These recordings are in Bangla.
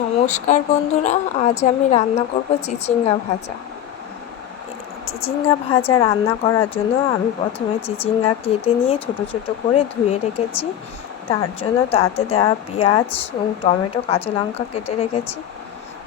নমস্কার বন্ধুরা, আজ আমি রান্না করব চিচিঙ্গা ভাজা। চিচিঙ্গা ভাজা রান্না করার জন্য আমি প্রথমে চিচিঙ্গা কেটে নিয়ে ছোট ছোট করে ধুয়ে রেখেছি। তার জন্য তাতে দেওয়া পেঁয়াজ এবং টমেটো কাঁচা লঙ্কা কেটে রেখেছি।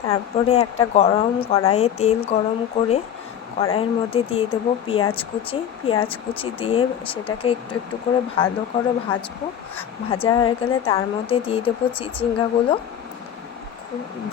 তারপরে একটা কড়াইয়ে তেল গরম করে কড়াইয়ের মধ্যে দিয়ে দেবো পেঁয়াজ কুচি দিয়ে সেটাকে একটু একটু করে ভালো করে ভাজবো। ভাজা হয়ে গেলে তার মধ্যে দিয়ে দেবো চিচিঙ্গাগুলো।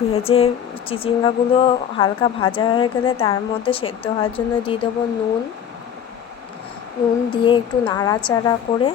ভেজে চিচিঙ্গাগুলো হালকা ভাজা হয়ে গেলে তার মধ্যে সেদ্ধ হওয়ার জন্য দিয়ে দেবো নুন দিয়ে একটু নাড়াচাড়া করে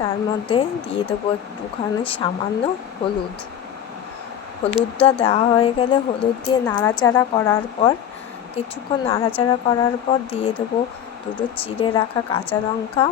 তার মধ্যে দিয়ে দেবো একটুখানি সামান্য হলুদটা দেওয়া হয়ে গেলে হলুদ দিয়ে নাড়াচাড়া করার পর কিছুক্ষণ নাড়াচাড়া করার পর দিয়ে দেবো দুটো চিড়ে রাখা কাঁচা লঙ্কা,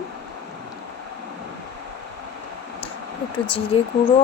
একটু জিরে গুঁড়ো,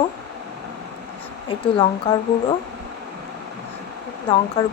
একটু লঙ্কার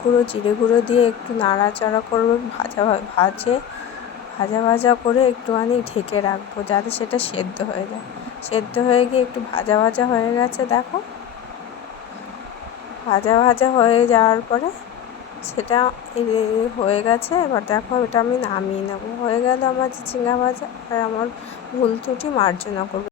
গুঁড়ো জিরে গুঁড়ো দিয়ে একটু নাড়াচাড়া করবো। ভাজা করে একটুখানি ঢেকে রাখবো যাতে সেটা সেদ্ধ হয়ে যায়। সেদ্ধ হয়ে গিয়ে একটু ভাজা হয়ে গেছে, দেখো ভাজা হয়ে যাওয়ার পরে সেটা হয়ে গেছে। এবার দেখো এটা আমি নামিয়ে নেবো। হয়ে গেল আমার চিচিঙ্গা ভাজা। আর আমার ভুল ত্রুটি মার্জনা করবে।